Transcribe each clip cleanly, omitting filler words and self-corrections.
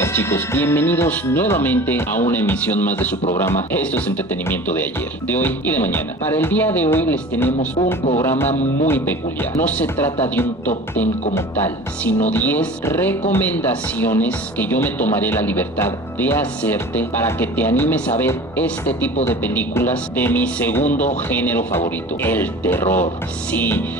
chicas, chicos, bienvenidos nuevamente a una emisión más de su programa. Esto es entretenimiento de ayer, de hoy y de mañana. Para el día de hoy les tenemos un programa muy peculiar. No se trata de un top 10 como tal, sino 10 recomendaciones que yo me tomaré la libertad de hacerte para que te animes a ver este tipo de películas de mi segundo género favorito, el terror. Sí,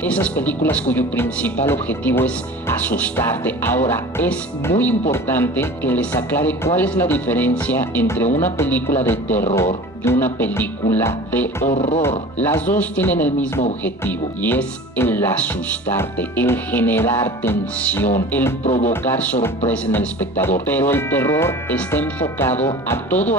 esas películas cuyo principal objetivo es asustarte. Ahora, es muy importante que les aclare cuál es la diferencia entre una película de terror y una película de horror. Las dos tienen el mismo objetivo y es el asustarte, el generar tensión, el provocar sorpresa en el espectador. Pero el terror está enfocado a todo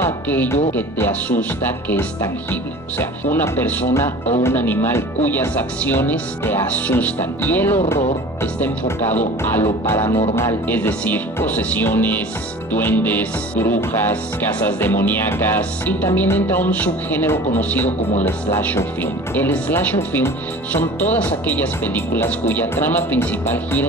aquello que te asusta, que es tangible. O sea, una persona o un animal cuyas acciones te asustan. Y el horror está enfocado a lo paranormal, es decir, posesiones, duendes, brujas, casas demoníacas, y también entra un subgénero conocido como el slasher film. El slasher film son todas aquellas películas cuya trama principal gira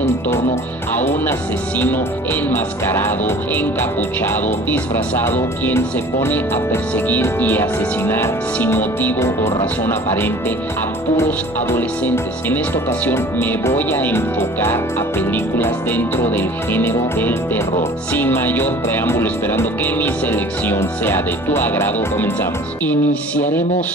en torno a un asesino enmascarado, encapuchado, disfrazado, quien se pone a perseguir y asesinar sin motivo o razón aparente a puros adolescentes. En esta ocasión me voy a enfocar a películas dentro del género del terror. Sin mayor preámbulo, esperando que mi selección sea de tu agrado, comenzamos. Iniciaremos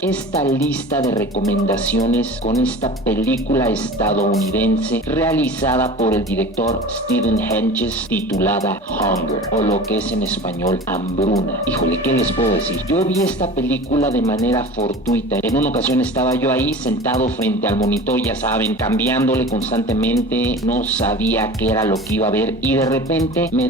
esta lista de recomendaciones con esta película estadounidense realizada por el director Stephen Hedges, titulada Hunger, o lo que es en español Hambruna. Híjole, ¿qué les puedo decir? Yo vi esta película de manera fortuita. En una ocasión estaba yo ahí sentado frente al monitor, ya saben, cambiándole constantemente, no sabía qué era lo que iba a ver y de repente me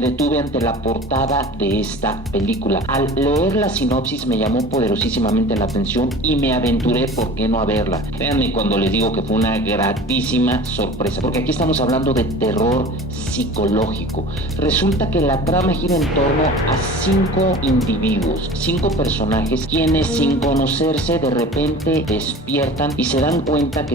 detuve ante la portada de esta película. Al leer la sinopsis me llamó poderosísimamente la atención y me aventuré, ¿por qué no a verla? Véanme cuando les digo que fue una gratísima sorpresa, porque aquí estamos hablando de terror psicológico. Resulta que la trama gira en torno a 5 individuos, 5 personajes, quienes sin conocerse de repente despiertan y se dan cuenta que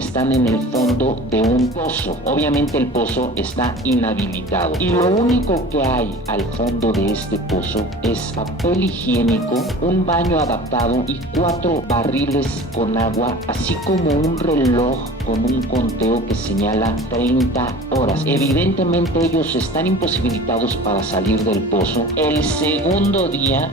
están en el fondo de un pozo. Obviamente el pozo está inhabilitado y lo único que hay al fondo de este pozo es papel higiénico, un baño adaptado y 4 barriles con agua, así como un reloj con un conteo que señala 30 horas. Evidentemente ellos están imposibilitados para salir del pozo. El segundo día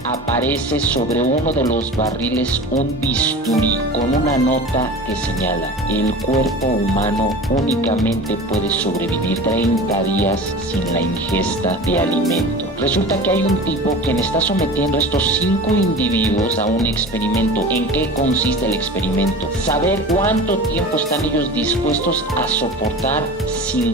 aparece sobre uno de los barriles un bisturí con una nota que señala: el cuerpo humano únicamente puede sobrevivir 30 días sin la ingesta de alimento. Resulta que hay un tipo quien está sometiendo a estos 5 individuos a un experimento. ¿En qué consiste el experimento? Saber cuánto tiempo están ellos dispuestos a soportar sin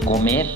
comer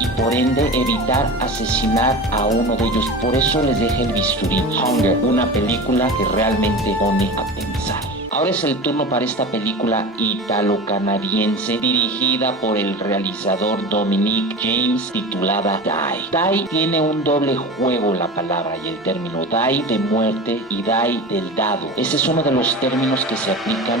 y por ende evitar asesinar a uno de ellos. Por eso les deja el bisturí. Hunger, una película que realmente pone a pensar. Ahora es el turno para esta película italo-canadiense dirigida por el realizador Dominic James, titulada Die. Die tiene un doble juego la palabra y el término die de muerte y die del dado. Ese es uno de los términos que se aplican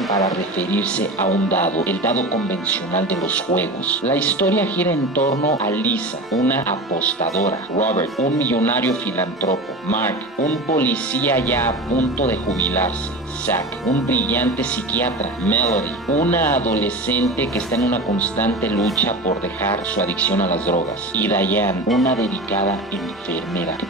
para referirse a un dado, el dado convencional de los juegos. La historia gira en torno a Lisa, una apostadora; Robert, un millonario filántropo; Mark, un policía ya a punto de jubilarse; Zack, un brillante psiquiatra; Melody, una adolescente que está en una constante lucha por dejar su adicción a las drogas; y Diane, una dedicada enfermera. ¿Qué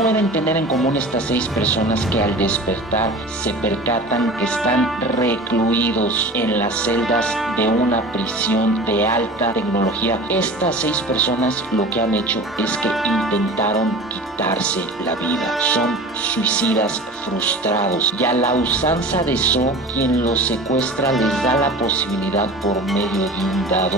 pueden tener en común estas 6 personas que al despertar se percatan que están recluidos en las celdas de una prisión de alta tecnología? Estas 6 personas lo que han hecho es que intentaron quitarse la vida. Son suicidas frustrados y a la usanza de Saw, quien los secuestra les da la posibilidad por medio de un dado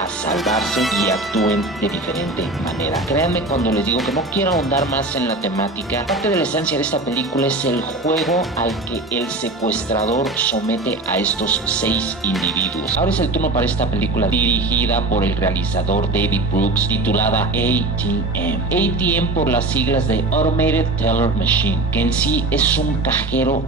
a salvarse y actúen de diferente manera. Créanme cuando les digo que no quiero ahondar más en la temática. Parte de la esencia de esta película es el juego al que el secuestrador somete a estos 6 individuos. Ahora es el turno para esta película dirigida por el realizador David Brooks, titulada ATM. ATM por las siglas de Automated Teller Machine, que en sí es un cajero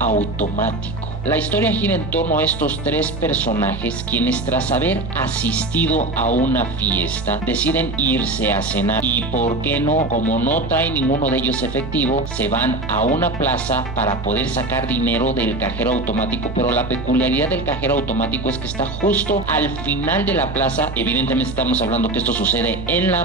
automático. La historia gira en torno a estos tres personajes quienes, tras haber asistido a una fiesta, deciden irse a cenar y, por qué no, como no trae ninguno de ellos efectivo, se van a una plaza para poder sacar dinero del cajero automático, pero la peculiaridad del cajero automático es que está justo al final de la plaza. Evidentemente estamos hablando que esto sucede en la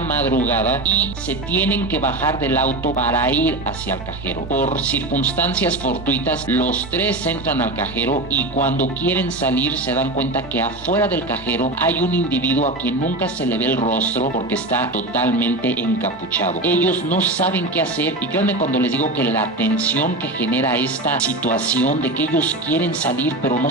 madrugada y se tienen que bajar del auto para ir hacia el cajero. Por circunstancias fortuitas, los tres entran al cajero y cuando quieren salir se dan cuenta que afuera del cajero hay un individuo a quien nunca se le ve el rostro porque está totalmente encapuchado. Ellos no saben qué hacer y créanme cuando les digo que la tensión que genera esta situación de que ellos quieren salir pero no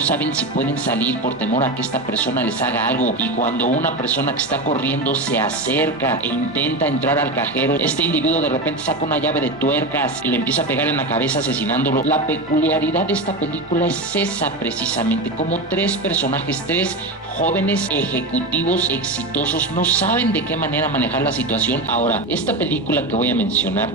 saben si pueden salir por temor a que esta persona les haga algo, y cuando una persona que está corriendo se acerca e intenta entrar al cajero, este individuo de repente saca una llave de tuercas y le empieza a pegar en la cabeza asesinándolo. La peculiaridad de esta película es esa precisamente, como tres personajes, tres jóvenes ejecutivos exitosos no saben de qué manera manejar la situación. Ahora, esta película que voy a mencionar,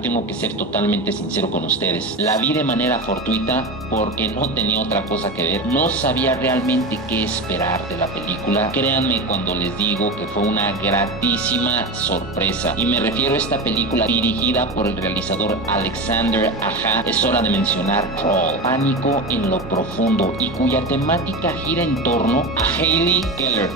tengo que ser totalmente sincero con ustedes, la vi de manera fortuita porque no tenía otra cosa que ver, no sabía realmente qué esperar de la película. Créanme cuando les digo que fue una gratísima sorpresa, y me refiero a esta película dirigida por el realizador Alexander Aja. Es hora de mencionar Crawl, Pánico en lo Profundo, y cuya temática gira en torno a Hailey Keller,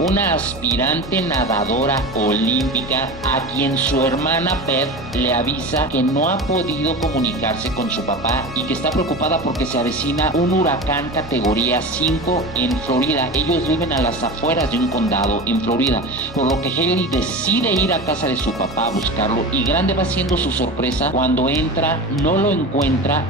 una aspirante nadadora olímpica a quien su hermana Beth le avisa que no ha podido comunicarse con su papá y que está preocupada porque se avecina un huracán categoría 5 en Florida. Ellos viven a las afueras de un condado en Florida, por lo que Hailey decide ir a casa de su papá a buscarlo, y grande va siendo su sorpresa cuando entra, no lo encuentra.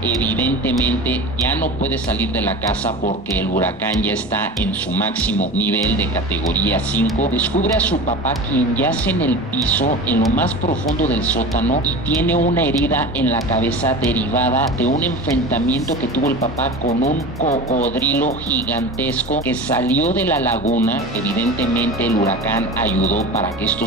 Evidentemente ya no puede salir de la casa porque el huracán ya está en su máximo nivel de categoría 5. Descubre a su papá, quien yace en el piso en lo más profundo del sótano y tiene una herida en la cabeza derivada de un enfrentamiento que tuvo el papá con un cocodrilo gigantesco que salió de la laguna. Evidentemente el huracán ayudó para que esto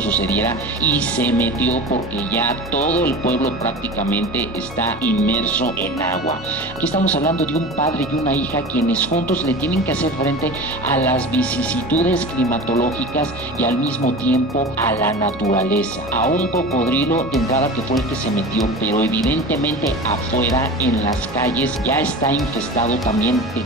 sucediera y se metió porque ya todo el pueblo prácticamente está inmerso en agua. Aquí estamos hablando de un padre y una hija quienes juntos le tienen que hacer frente a las vicisitudes climatológicas y al mismo tiempo a la naturaleza, a un cocodrilo de entrada que fue el que se metió, pero evidentemente afuera en las calles ya está infestado también de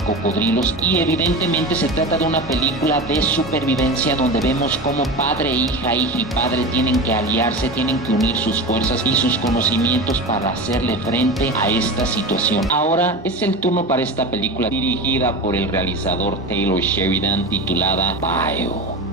cocodrilos. Y evidentemente se trata de una película de supervivencia donde vemos cómo padre, hija y padre tienen que aliarse, tienen que unir sus fuerzas y sus conocimientos para hacerle frente a esta situación. Ahora es el turno para esta película dirigida por el realizador Taylor Sheridan, titulada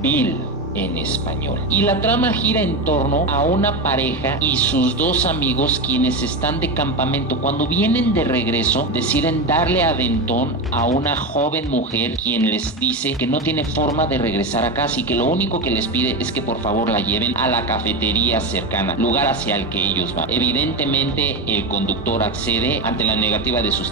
Bill en español, y la trama gira en torno a una pareja y sus dos amigos quienes están de campamento. Cuando vienen de regreso deciden darle aventón a una joven mujer quien les dice que no tiene forma de regresar a casa y que lo único que les pide es que por favor la lleven a la cafetería cercana, lugar hacia el que ellos van. Evidentemente el conductor accede ante la negativa de sus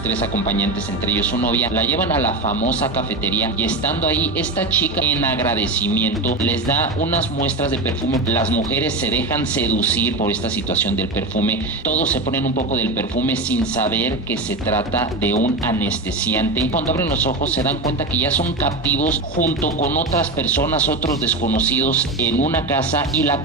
tres acompañantes, entre ellos su novia. La llevan a la famosa cafetería y estando ahí, esta chica en agradecimiento les da unas muestras de perfume. Las mujeres se dejan seducir por esta situación del perfume. Todos se ponen un poco del perfume sin saber que se trata de un anestesiante. Cuando abren los ojos se dan cuenta que ya son captivos junto con otras personas, otros desconocidos, en una casa, y la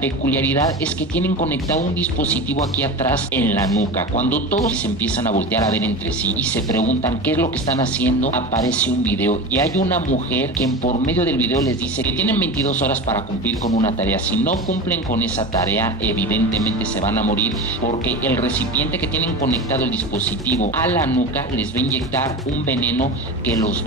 peculiaridad es que tienen conectado un dispositivo aquí atrás en la nuca. Cuando todos se empiezan a voltear a ver entre sí y se preguntan qué es lo que están haciendo, aparece un video y hay una mujer que por medio del video les dice que tienen 22 horas para cumplir con una tarea. Si no cumplen con esa tarea, evidentemente se van a morir, porque el recipiente que tienen conectado el dispositivo a la nuca les va a inyectar un veneno que los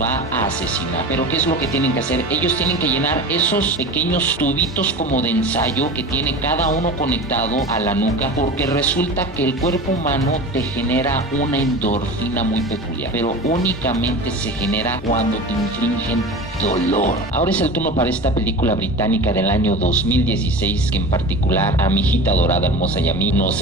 va a asesinar. Pero ¿qué es lo que tienen que hacer? Ellos tienen que llenar esos pequeños tubitos como de ensayo que tiene cada uno conectado a la nuca, porque resulta que el cuerpo humano te genera una endorfina muy peculiar, pero únicamente se genera cuando te infligen dolor. Ahora es el turno para esta película británica británica del año 2016 que en particular a mi hijita dorada hermosa y a mí nos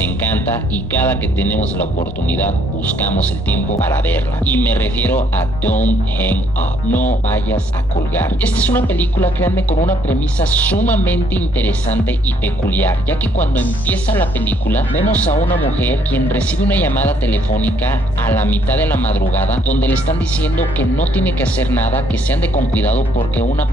encanta y cada que tenemos la oportunidad buscamos el tiempo para verla. Y me refiero a Don't Hang Up, no vayas a colgar. Esta es una película, créanme, con una premisa sumamente interesante y peculiar, ya que cuando empieza la película vemos a una mujer quien recibe una llamada telefónica a la mitad de la madrugada donde le están diciendo que no tiene que hacer nada, que se ande con cuidado porque una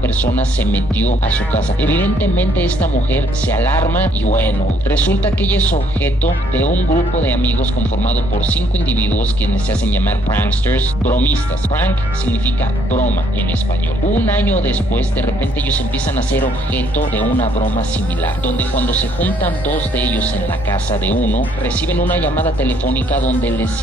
persona se metió a su casa. Evidentemente esta mujer se alarma y bueno, resulta que ella es objeto de un grupo de amigos conformado por 5 individuos quienes se hacen llamar pranksters, bromistas. Prank significa broma en español. Un año después, de repente ellos empiezan a ser objeto de una broma similar, donde cuando se juntan 2 de ellos en la casa de uno, reciben una llamada telefónica donde les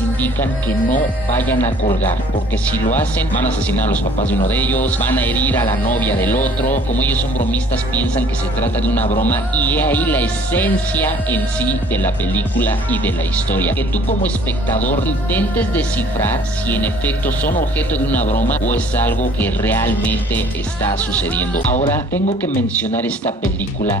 indican que no vayan a colgar, porque si lo hacen van a asesinar a los papás de uno de ellos, van a herir a la novia del otro. Como ellos son bromistas, piensan que se trata de una broma y he ahí la esencia en sí de la película y de la historia, que tú como espectador intentes descifrar si en efecto son objeto de una broma o es algo que realmente está sucediendo. Ahora tengo que mencionar esta película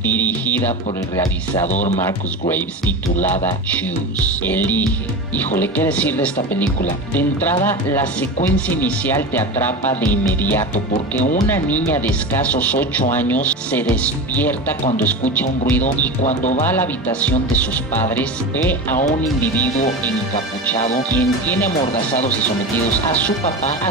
dirigida por el realizador Marcus Graves, titulada Choose, Elige. Híjole, ¿qué decir de esta película? De entrada, la secuencia inicial te atrapa de inmediato porque una niña de escasos 8 años se despierta cuando escucha un ruido y cuando va a la habitación de sus padres ve a un individuo encapuchado quien tiene amordazados y sometidos a su papá, a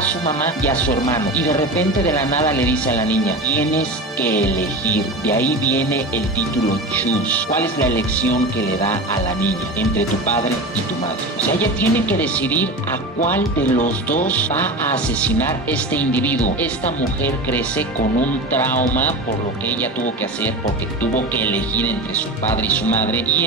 su mamá y a su hermano, y de repente de la nada le dice a la niña: tienes que elegir. De ahí viene el título Choose. ¿Cuál es la elección que le da a la niña entre tu padre y tu madre? O sea, ella tiene que decidir a cuál de los dos va a asesinar este individuo. Esta mujer crece con un trauma por lo que ella tuvo que hacer, porque tuvo que elegir entre su padre y su madre, y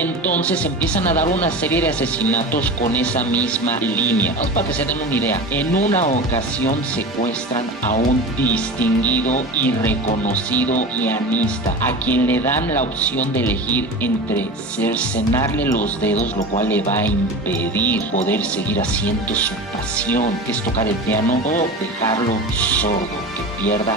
entonces empiezan a dar una serie de asesinatos con esa misma línea. Vamos, para que se den una idea. En una ocasión secuestran a un distinguido y reconocido pianista, a quien le dan la opción de elegir entre cercenarle los dedos, lo cual le va a impedir poder seguir haciendo su pasión, que es tocar el piano, o dejarlo sordo, que pierda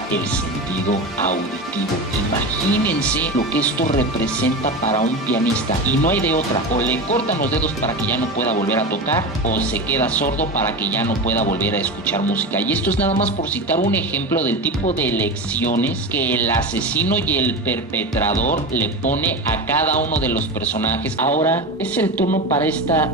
el sentido auditivo. Imagínense lo que esto representa para un pianista, y no hay de otra: o le cortan los dedos para que ya no pueda volver a tocar, o se queda sordo para que ya no pueda volver a escuchar música. Y esto es nada más por citar un ejemplo del tipo de elecciones que el asesino y el perpetrador le pone a cada uno de los personajes. Ahora es el turno para esta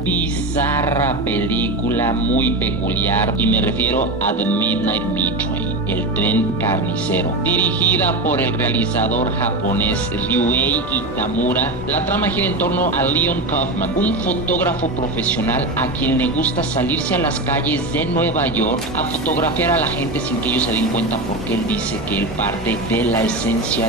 bizarra película muy peculiar, y me refiero a The Midnight Meat Train, el tren carnicero, dirigida por el realizador japonés Ryuhei Kitamura. La trama gira en torno a Leon Kaufman, un fotógrafo profesional a quien le gusta salirse a las calles de Nueva York a fotografiar a la gente sin que ellos se den cuenta, porque él dice que él parte de la esencia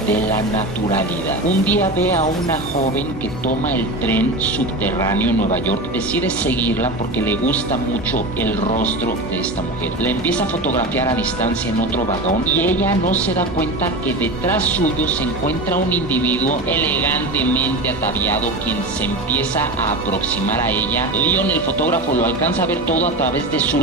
de la naturalidad. Un día ve a una joven que toma el tren subterráneo en Nueva York, decide seguirla porque le gusta mucho el rostro de esta mujer. La empieza a fotografiar a distancia en otro vagón y ella no se da cuenta que detrás suyo se encuentra un individuo elegantemente ataviado quien se empieza a aproximar a ella. Leon, el fotógrafo, lo alcanza a ver todo a través de su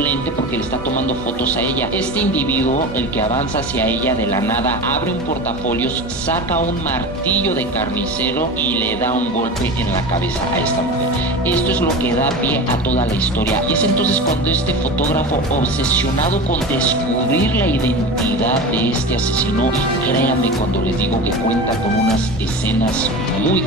lente porque le está tomando fotos a ella. Este individuo, el que avanza hacia ella, de la nada abre un portafolios, saca un martillo de carnicero y le da un golpe en la cabeza a esta mujer. Esto es lo que da pie a toda la historia, y es entonces cuando este fotógrafo, obsesionado con descubrir la identidad de este asesino, y créanme cuando les digo que cuenta con unas escenas muy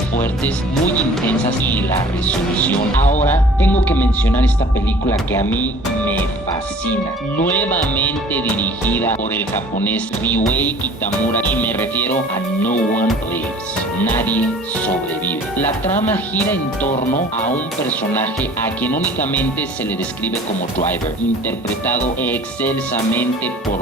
fuertes, muy intensas, y la resolución. Ahora tengo que mencionar esta película que a mí me fascina, nuevamente dirigida por el japonés Ryuhei Kitamura, y me refiero a No One Lives, Nadie Sobrevive. La trama gira en torno a un personaje a quien únicamente se le describe como Driver, interpretado excelsamente por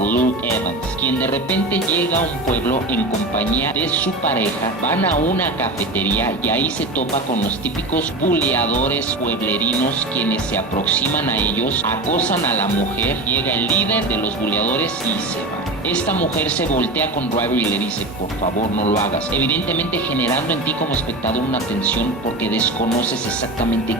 Luke Evans, quien de repente llega a un pueblo en compañía de su pareja. Van a una cafetería y ahí se topa con los típicos buleadores pueblerinos, quienes se aproximan a ellos, acosan a la mujer. Llega el líder de los buleadores y se va. Esta mujer se voltea con Driver y le dice, por favor no lo hagas, evidentemente generando en ti como espectador una tensión porque desconoces exactamente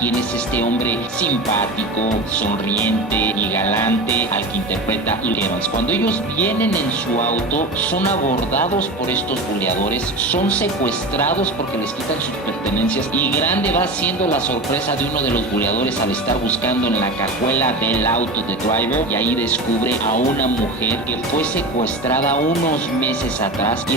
quién es este hombre simpático, sonriente y galante al que interpreta Luke Evans. Cuando ellos vienen en su auto, son abordados por estos buleadores, son secuestrados porque les quitan sus pertenencias, y grande va siendo la sorpresa de uno de los buleadores al estar buscando en la cajuela del auto de Driver, y ahí descubre a una mujer que fue secuestrada unos meses atrás y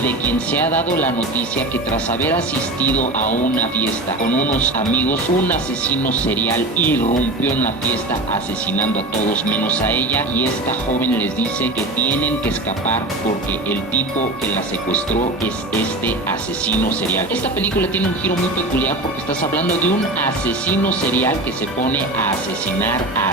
de quien se ha dado la noticia que tras haber asistido a una fiesta con unos amigos, un asesino serial irrumpió en la fiesta asesinando a todos menos a ella, y esta joven les dice que tienen que escapar porque el tipo que la secuestró es este asesino serial. Esta película tiene un giro muy peculiar porque estás hablando de un asesino serial que se pone a asesinar a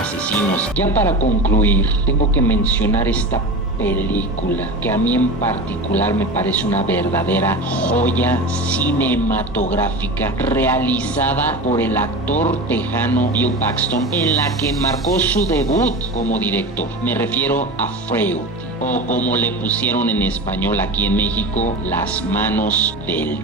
asesinos. Ya para concluir, tengo que mencionar esta película que a mí en particular me parece una verdadera joya cinematográfica realizada por el actor tejano Bill Paxton, en la que marcó su debut como director. Me refiero a Frailty, o como le pusieron en español aquí en México, Las manos del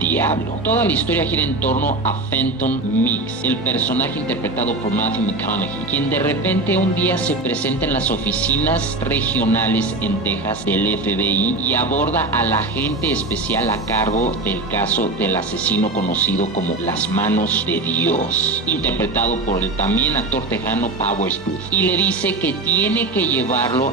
diablo. Toda la historia gira en torno a Fenton Mix, el personaje interpretado por Matthew McConaughey, quien de repente un día se presenta en las oficinas regionales en Texas del FBI y aborda al agente especial a cargo del caso del asesino conocido como Las manos de Dios, interpretado por el también actor tejano Powers Booth, y le dice que tiene que llevarlo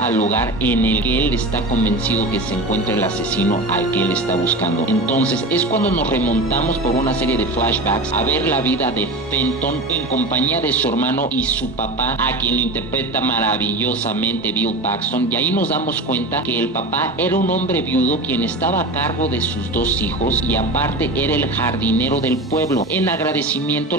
al lugar en el que él está convencido que se encuentra el asesino al que él está buscando. Entonces es cuando nos remontamos por una serie de flashbacks a ver la vida de Fenton en compañía de su hermano y su papá, a quien lo interpreta maravillosamente Bill Paxton, y ahí nos damos cuenta que el papá era un hombre viudo quien estaba a cargo de sus dos hijos y aparte era el jardinero del pueblo. En agradecimiento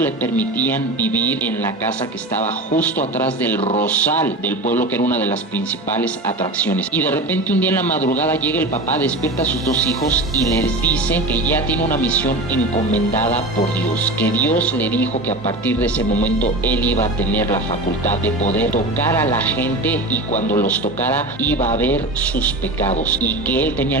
le permitían vivir en la casa que estaba justo atrás del rosal del pueblo, que era una de las principales atracciones. Y de repente un día en la madrugada llega el papá, despierta a sus dos hijos y les dice que ya tiene una misión encomendada por Dios, que Dios le dijo que a partir de ese momento él iba a tener la facultad de poder tocar a la gente, y cuando los tocara iba a ver sus pecados, y que él tenía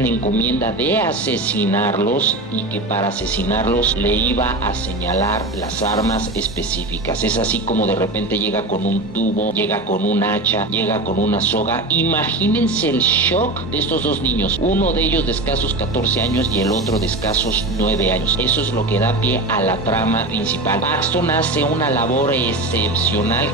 la encomienda de asesinarlos, y que para asesinarlos le iba a señalar las armas específicas. Es así como de repente llega con un tubo, llega con un hacha, llega con una soga. Imagínense el shock de estos dos niños, uno de ellos de escasos 14 años y el otro de escasos 9 años. Eso es lo que da pie a la trama principal. Paxton hace una labor excepcional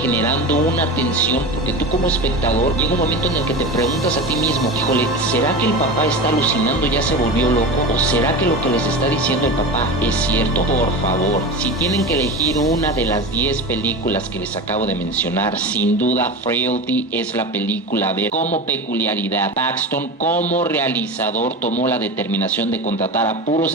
generando una tensión, porque tú como espectador llega un momento en el que te preguntas a ti mismo, híjole, ¿será que el papá está alucinando, ya se volvió loco? ¿O será que lo que les está diciendo el papá es cierto? Por favor, si tienen que elegir una de las 10 películas que les acabo de mencionar, sin duda Frailty es la película a ver. Como peculiaridad, Paxton como realizador tomó la determinación de contratar a puros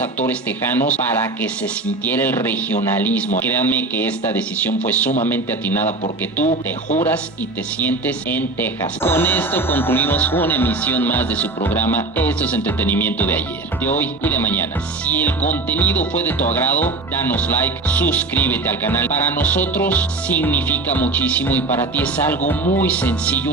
actores tejanos para que se sintiera el regionalismo. Créanme que esta decisión fue sumamente atinada porque tú te juras y te sientes en Texas. Con esto concluimos una emisión más de su programa Esto es Entretenimiento de ayer, de hoy y de mañana. Si el contenido fue de tu agrado, danos like, suscríbete al canal. Para nosotros significa muchísimo y para ti es algo muy sencillo,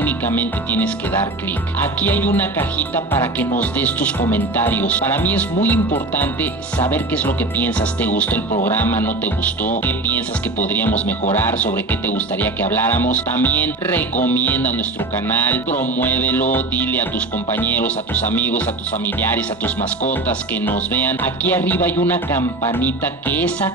únicamente tienes que dar clic. Aquí hay una cajita para que nos des tus comentarios. Para mí es muy importante saber qué es lo que piensas. ¿Te gustó el programa? ¿No te gustó? ¿Qué piensas que podríamos mejorar? ¿Sobre qué te gustaría que habláramos? También recomienda nuestro canal, promuévelo, dile a tus compañeros, a tus amigos, a tus familiares, a tus mascotas que nos vean. Aquí arriba hay una campanita, que esa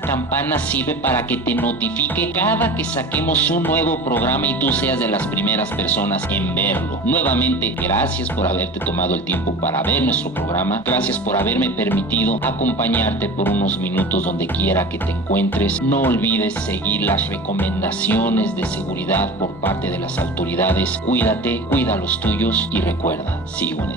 campana sirve para que te notifique cada que saquemos un nuevo programa y tú seas de las primeras personas en verlo. Nuevamente, gracias por haberte tomado el tiempo para ver nuestro programa. Gracias por haberme permitido acompañarte por unos minutos donde quiera que te encuentres. No olvides seguir las recomendaciones de seguridad por parte de las autoridades. Cuídate, cuida a los tuyos y recuerda, see you when I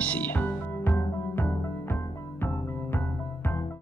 see you.